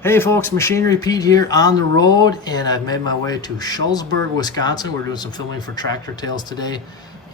Hey folks, Machinery Pete here on the road, and I've made my way to Shullsburg, Wisconsin. We're doing some filming for Tractor Tales today,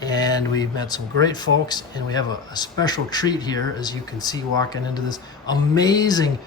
and we've met some great folks, and we have a special treat here, as you can see walking into this amazing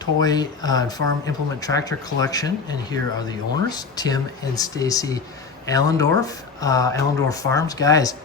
toy and farm implement tractor collection. And here are the owners, Tim and Stacy Allendorf, Allendorf Farms. Guys,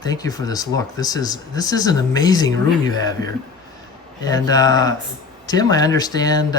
thank you for this look. This is an amazing room you have here. And Tim, I understand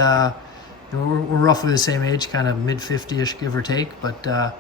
we're roughly the same age, kind of mid-50-ish, give or take. But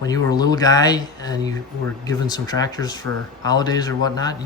when you were a little guy and you were given some tractors for holidays or whatnot,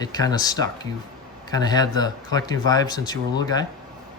it kind of stuck. You kind of had the collecting vibe since you were a little guy?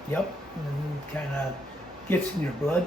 Yep, and kind of gets in your blood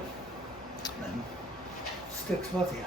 and sticks with you.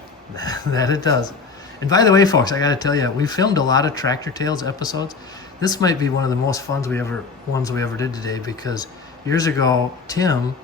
That it does. And by the way, folks, I got to tell you, we filmed a lot of Tractor Tales episodes. This might be one of the most ones we ever did today, because years ago Tim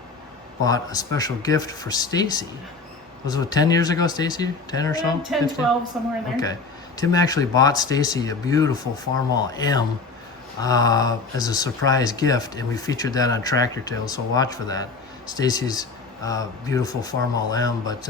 bought a special gift for Stacy. Was it 10 years ago, Stacy? 10 or so? 10, 15? 12, somewhere in there. Okay. Tim actually bought Stacy a beautiful Farmall M as a surprise gift, and we featured that on Tractor Tales, so watch for that. Stacy's beautiful Farmall M. But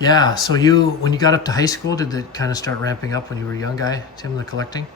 yeah, so when you got up to high school, did it kind of start ramping up when you were a young guy, Tim, the collecting?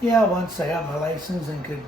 Yeah, once I got my license and could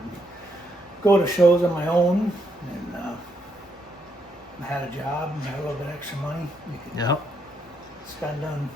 go to shows on my own, and I had a job and had a little bit extra money, you could Yep. spend on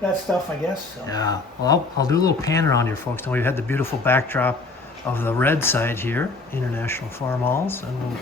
that stuff, I guess. So. Yeah, well, I'll do a little pan around here, folks. Now we've had the beautiful backdrop of the red side here, International Farmalls, and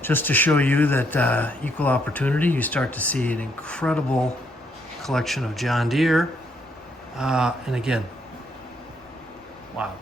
just to show you that equal opportunity, you start to see an incredible collection of John Deere, and again, wow,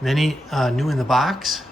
many new in the box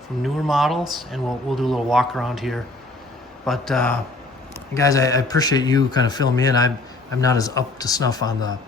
from newer models, and we'll do a little walk around here. But guys, I appreciate you kind of filling me in. I'm not as up to snuff on the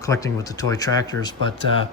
collecting with the toy tractors, but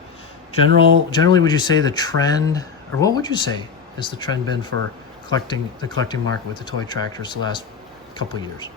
generally, would you say the trend, or what would you say has the trend been for the collecting market with the toy tractors the last couple of years?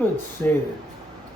I would say the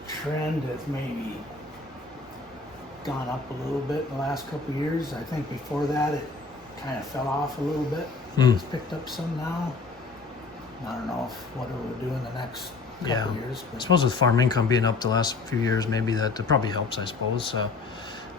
trend has maybe gone up a little bit in the last couple of years. I think before that it kind of fell off a little bit. It's picked up some now. I don't know what it will do in the next couple of years. But I suppose with farm income being up the last few years, maybe that probably helps, I suppose. So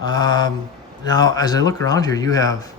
now, as I look around here, you have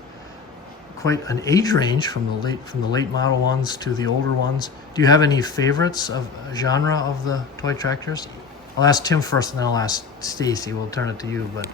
quite an age range from the late model ones to the older ones. Do you have any favorites of genre of the toy tractors? I'll ask Tim first, and then I'll ask Stacy. We'll turn it to you. But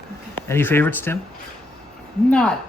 any favorites, Tim? not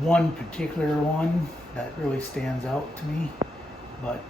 one particular one that really stands out to me, but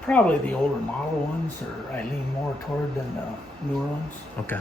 probably the older model ones, or I lean more toward than the newer ones. Okay.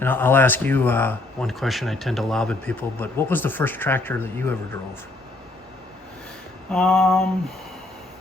And I'll ask you one question I tend to lob at people, but what was the first tractor that you ever drove?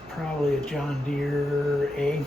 Probably a John Deere A.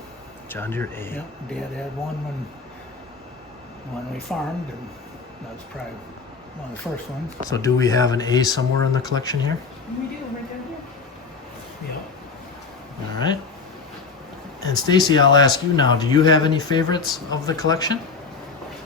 John Deere A. Yep, Dad had one when we farmed, and that was probably one of the first ones. So do we have an A somewhere in the collection here? We do, right there. Yep. All right. And Stacy, I'll ask you now, do you have any favorites of the collection?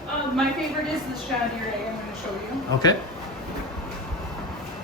My favorite is this John Deere A I'm going to show you. Okay.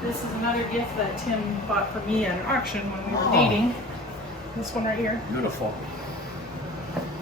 This is another gift that Tim bought for me at an auction when we were dating. This one right here. Beautiful.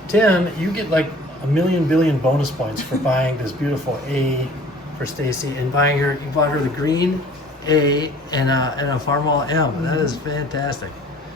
Tim, you get like a million billion bonus points for buying this beautiful A for Stacy, and you bought her the green A and a Farmall M. That is fantastic.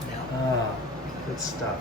Yeah. Good stuff.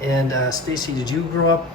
And Stacy, did you grow up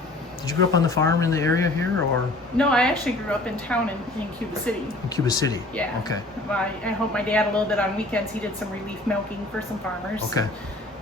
on the farm in the area here, or No, I actually grew up in town in Cuba City. in Cuba City? Yeah. Okay. I helped my dad a little bit on weekends. He did some relief milking for some farmers. Okay.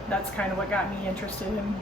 That's kind of what got me interested in.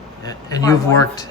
And you've worked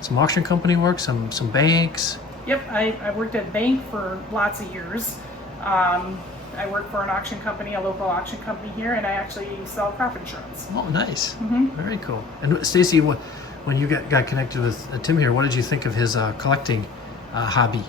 some auction company work, some banks. Yep, I worked at a bank for lots of years. I work for an auction company, a local auction company here, and I actually sell crop insurance. Oh, nice. Very cool. And Stacy, when you got connected with Tim here, what did you think of his collecting hobby?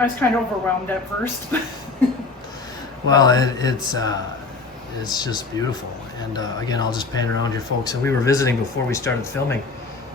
I was kind of overwhelmed at first. Well, it's just beautiful. And again, I'll just pan around here, folks. And we were visiting before we started filming.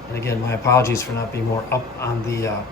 And again, my apologies for not being more up on the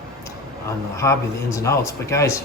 hobby, the ins and outs. But guys,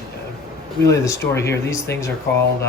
relay the story here. These things are called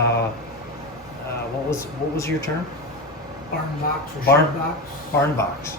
what was your term? Barn box or Barn- shed box. Barn box.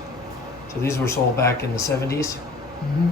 So these were sold back in the 70s, Mm-hmm.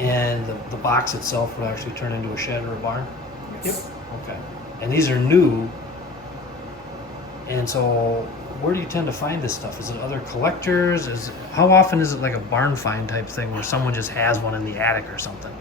and the box itself would actually turn into a shed or a barn. Yep. Okay. And these are new. And so, where do you tend to find this stuff? Is it other collectors? How often is it like a barn find type thing where someone just has one in the attic or something?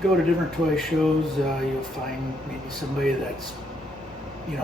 Go to different toy shows. You'll find maybe somebody that's,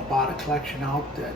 bought a collection out that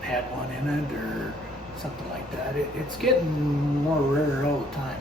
had one in it or something like that. It's getting more rare all the time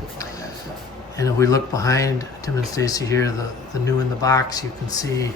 to find that stuff. And if we look behind Tim and Stacy here, the new in the box, you can see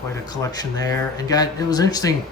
quite a collection there. And guys, it was interesting.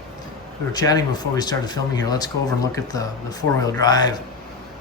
We were chatting before we started filming here. Let's go over and look at the four-wheel drive,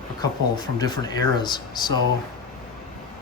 a couple from different eras. So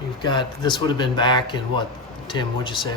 you've got, this would have been back in what, Tim, what'd you say?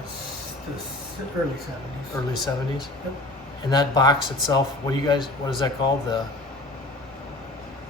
It's the early 70s. Early 70s? Yep. And that box itself, what is that called?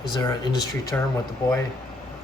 Is there an industry term with the boy?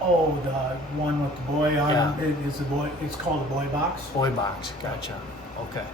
Oh, the one with the boy on Yeah. it is the boy. It's called the boy box. Boy box, gotcha. Okay.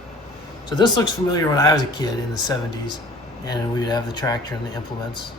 So this looks familiar when I was a kid in the 70s, and we'd have the tractor and the implements.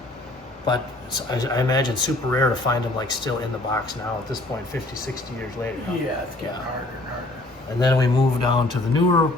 But I imagine super rare to find them like still in the box now at this point, 50, 60 years later. Huh? Yeah, it's getting harder and harder. And then we move down to the newer,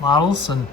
models. And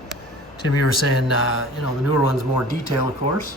Tim, you were saying, the newer one's more detail, of course.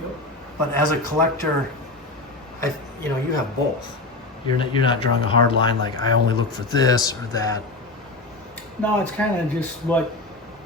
Yep. But as a collector, you have both. You're not drawing a hard line like I only look for this or that. No, it's kind of just what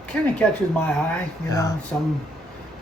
kind of catches my eye. Yeah. Some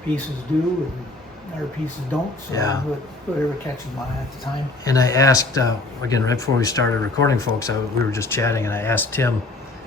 pieces do and other pieces don't. So Yeah. whatever catches my eye at the time. And I asked, again, right before we started recording, folks, we were just chatting, and I asked Tim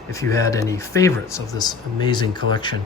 if you had any favorites of this amazing collection.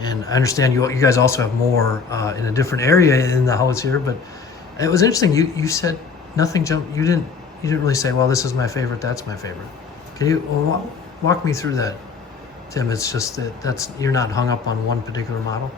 And I understand you guys also have more in a different area in the house here, but it was interesting. You said nothing jumped. You didn't really say, well, this is my favorite, that's my favorite. Can you walk me through that, Tim? It's just that you're not hung up on one particular model?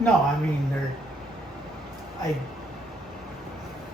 No, I mean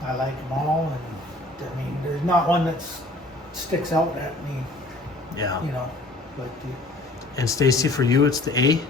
I like them all, and I mean there's not one that sticks out at me. Yeah. But And Stacy, for you, it's the A?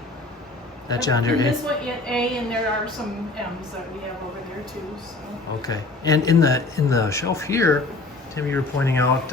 That John Deere In A? this one, A, and there are some M's that we have over there too. So. Okay. And in the shelf here, Tim, you were pointing out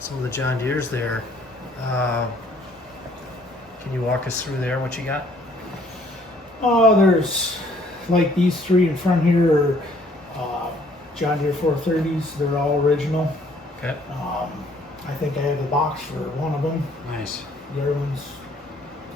some of the John Deeres there. Can you walk us through there, what you got? there's like these three in front here are John Deere 430s. They're all original. Okay. I think I have the box for one of them. Nice. The other ones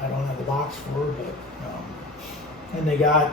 I don't have the box for, but and they got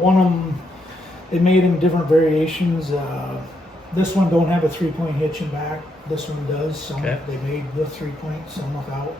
one of them. They made them different variations. This one don't have a 3-point hitch in back. This one does. Some Okay. they made with 3 points, some without.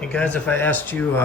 Hey guys, if I asked you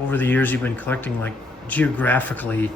over the years you've been collecting, like geographically,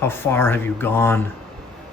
how far have you gone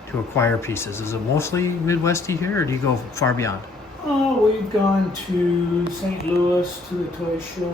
to acquire pieces? Is it mostly Midwesty here, or do you go far beyond? Oh, we've gone to St. Louis to the toy show.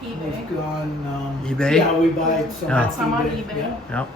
We've eBay. gone. eBay? Yeah, we buy some, Yeah. off Some on eBay. Yeah. Yep.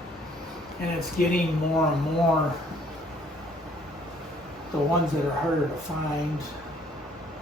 And it's getting more and more. The ones that are harder to find,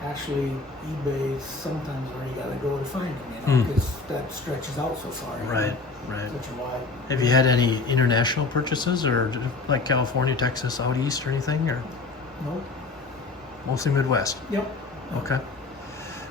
actually, eBay sometimes where you gotta go to find them, because that stretches out so far. Right. Such a wide. Have you had any international purchases, or like California, Texas, out east, or anything, or Nope. mostly Midwest? Yep. Okay.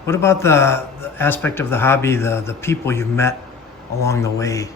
What about the aspect of the hobby, the people you've met along the way?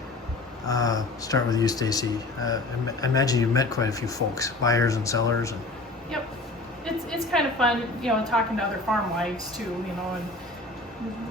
Start with you, Stacy. I imagine you've met quite a few folks, buyers and sellers. And Yep. It's kind of fun, talking to other farm wives too, and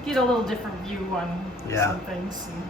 get a little different view on Yeah. some things. And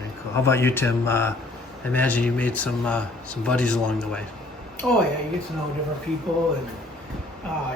very cool. How about you, Tim? I imagine you made some buddies along the way. Oh yeah, you get to know different people and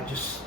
just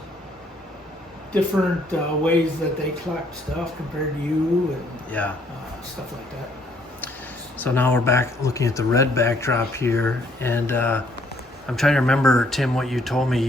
different ways that they collect stuff compared to you and Yeah. stuff like that. So now we're back looking at the red backdrop here, and I'm trying to remember, Tim, what you told me.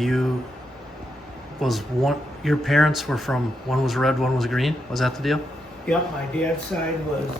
Your parents were from, one was red, one was green. Was that the deal? Yep, my dad's side was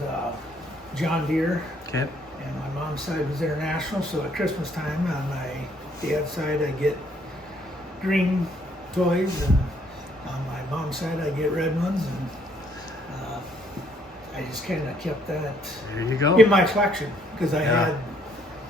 John Deere, Okay. And my mom's side was international, so at Christmas time on my dad's side I get green toys, and on my mom's side I get red ones, and I just kind of kept that There you go. in my collection because I Yeah. had,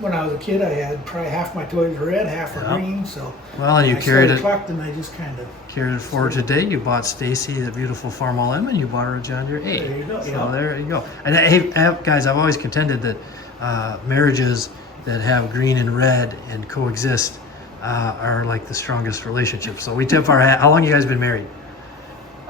when I was a kid, I had probably half my toys were red, half were Yeah. green. So Well, and you I carried started it. collecting. I just kind of Carried it forward today. You bought Stacy the beautiful Farmall M, and you bought her a John Deere 8. There you go, So yeah. there you go. And hey, guys, I've always contended that marriages that have green and red and coexist are like the strongest relationships. So we tip our hat. How long you guys been married?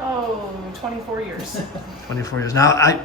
Oh, 24 years. 24 years. Now, I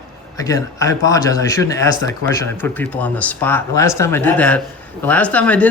apologize. I shouldn't ask that question. I put people on the spot. The last time I did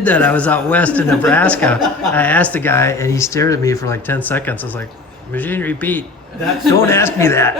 that, I was out west in Nebraska. I asked the guy, and he stared at me for like 10 seconds. I was like, machinery Pete, don't ask me that.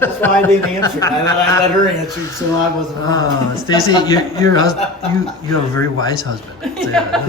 That's why I didn't answer. I let her answer, so I wasn't wrong. Oh, Stacy, you have a very wise husband. So, yeah, that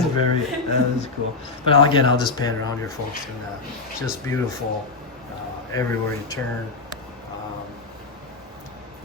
is cool. But I'll just pan around here, folks, and it's just beautiful everywhere you turn.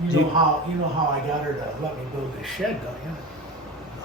You know how I got her to let me build this shed, don't you?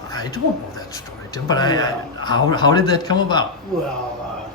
I don't know that story, Tim, but how did that come about? Well,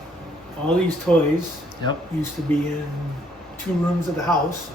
all these toys Yep. used to be in 2 rooms of the house.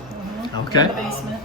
Okay. In the basement.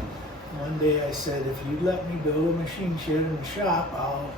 One day I said, if you'd let me build a machine shed in the shop, I'll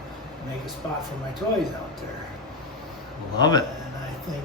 make a spot for my toys out there. Love it. And I think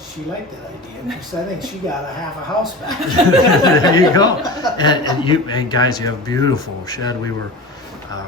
she liked that idea because I think she got a half a house back. There you go. And guys, you have a beautiful shed. We were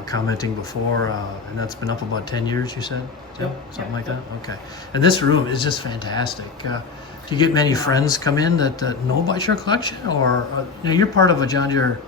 commenting before, and that's been up about 10 years, you said? Tim? Yep. Something like that? Okay. And this room is just fantastic. Do you get many friends come in that know about your collection? Or, you're part of a John Deere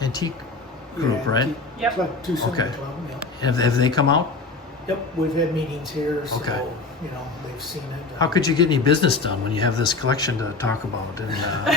antique group, right? Yep. Like 2 Cylinder Okay. Club, yep. Have they come out? Yep, we've had meetings here, so Okay. they've seen it. How could you get any business done when you have this collection to talk about and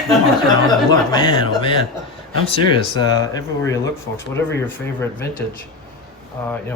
walk around and look? Man, oh man. I'm serious. Everywhere you look, folks, whatever your favorite vintage,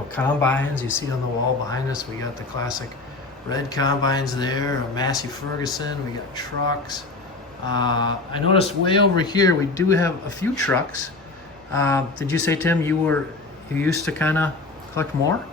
combines you see on the wall behind us. We got the classic red combines there, a Massey Ferguson. We got trucks. I noticed way over here we do have a few trucks. Did you say, Tim, you used to kind of collect more?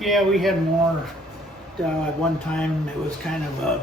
Yeah, we had more. At one time, it was kind of a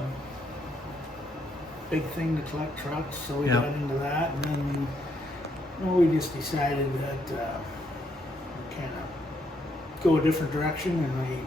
big thing to collect trucks, so we Yeah. got into that, and then we just decided that we kind of go a different direction, and we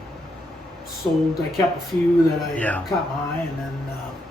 sold. I kept a few that I Yeah. caught my eye, and then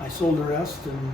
I sold the rest and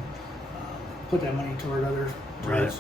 put that money toward other Right. toys.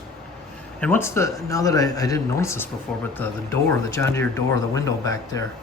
And what's now that I didn't notice this before, but the door, the John Deere door, the window back there,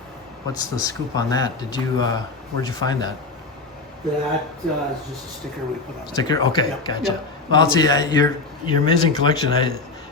what's the scoop on that? Where'd you find that? That is just a sticker we put on. Sticker? Okay, Yep, gotcha. yep. Well, see, your amazing collection,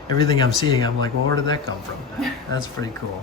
everything I'm seeing, I'm like, well, where did that come from? That's pretty cool.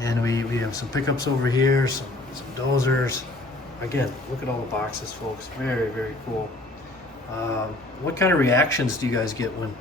And we have some pickups over here, some dozers. Again, look at all the boxes, folks. Very, very cool. What kind of reactions do you guys get when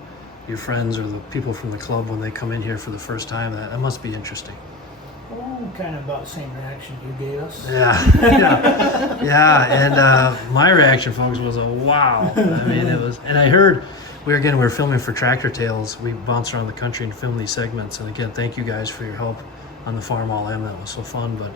your friends or the people from the club, when they come in here for the first time? That must be interesting. Oh, kind of about the same reaction you gave us. Yeah. And my reaction, folks, was a wow. I mean, it was, and I heard we were filming for Tractor Tales. We bounce around the country and film these segments. And again, thank you guys for your help on the Farmall M. That was so fun. But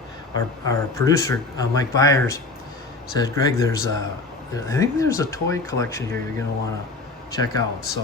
our producer, Mike Byers, said, Greg, I think there's a toy collection here you're going to want to check out. So,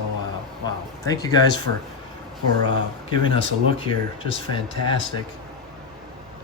wow. Thank you guys for giving us a look here. Just fantastic.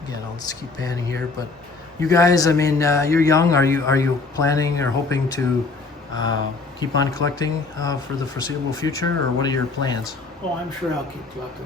Again, I'll just keep panning here, but you guys, I mean, you're young. Are you planning or hoping to keep on collecting for the foreseeable future, or what are your plans? Well, I'm sure I'll keep collecting.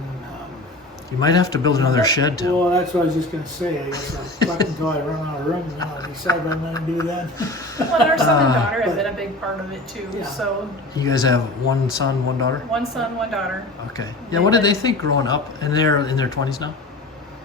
You might have to build another shed, Tim. Well, that's what I was just going to say. I guess I'll collect until I run out of room, and I'll decide what I'm going to do then. Well, our son and daughter have been a big part of it too. Yeah. So You guys have one son, one daughter? one son, one daughter. Okay. Yeah, what did they think growing up? And they're in their 20s now?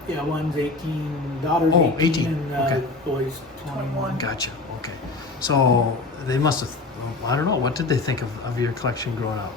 Yeah, one's 18, daughter's Oh, 18, 18, and okay. boy's 21. Gotcha. Okay. So they must have, I don't know, what did they think of your collection growing up?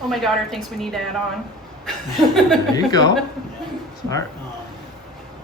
Oh, my daughter thinks we need to add on. There you go. Smart. Um,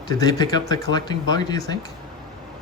Did they pick up the collecting bug, do you think?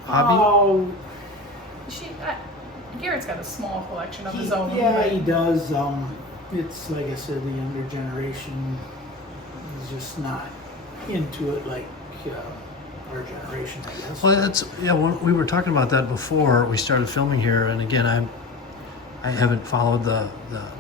Hobby? Oh, Garrett's got a small collection of his own. yeah, but- he does. It's like I said, the younger generation is just not into it like our generation, I guess. Well, that's yeah. We were talking about that before we started filming here, and again, I haven't followed the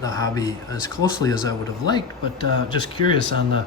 hobby as closely as I would have liked, but just curious on the.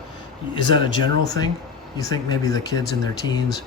Is that a general thing? You think maybe the kids in their teens,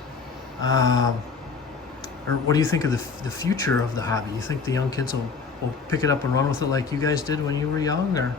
or what do you think of the future of the hobby? You think the young kids will pick it up and run with it like you guys did when you were young, or?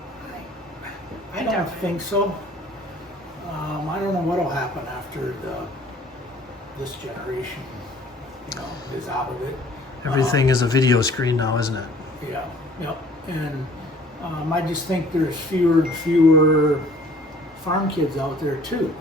I don't think so. I don't know what'll happen after this generation, is out of it. Everything is a video screen now, isn't it? Yeah, yep. And I just think there's fewer and fewer farm kids out there too,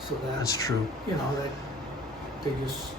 so That's true. that they just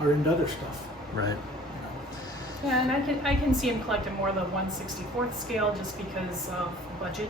are into other stuff. Right. Yeah, and I can see him collecting more than 1/64th scale just because of budget.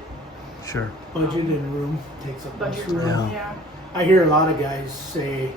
Sure. Budget and room takes up less Budget, room. Yeah. yeah. I hear a lot of guys say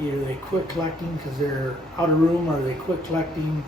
either they quit collecting because they're out of room, or they quit collecting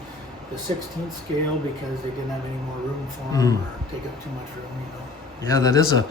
the 16th scale because they didn't have any more room for them, or take up too much room. Yeah, that is a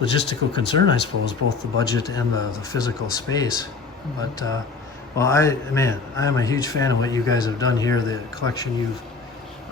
logistical concern, I suppose, both the budget and the physical space. But well, I am a huge fan of what you guys have done here. The collection you've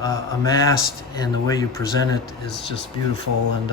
amassed and the way you present it is just beautiful. And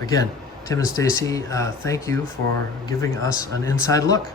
again, Tim and Stacy, thank you for giving us an inside look.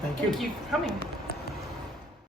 Thank you. Thank you for coming.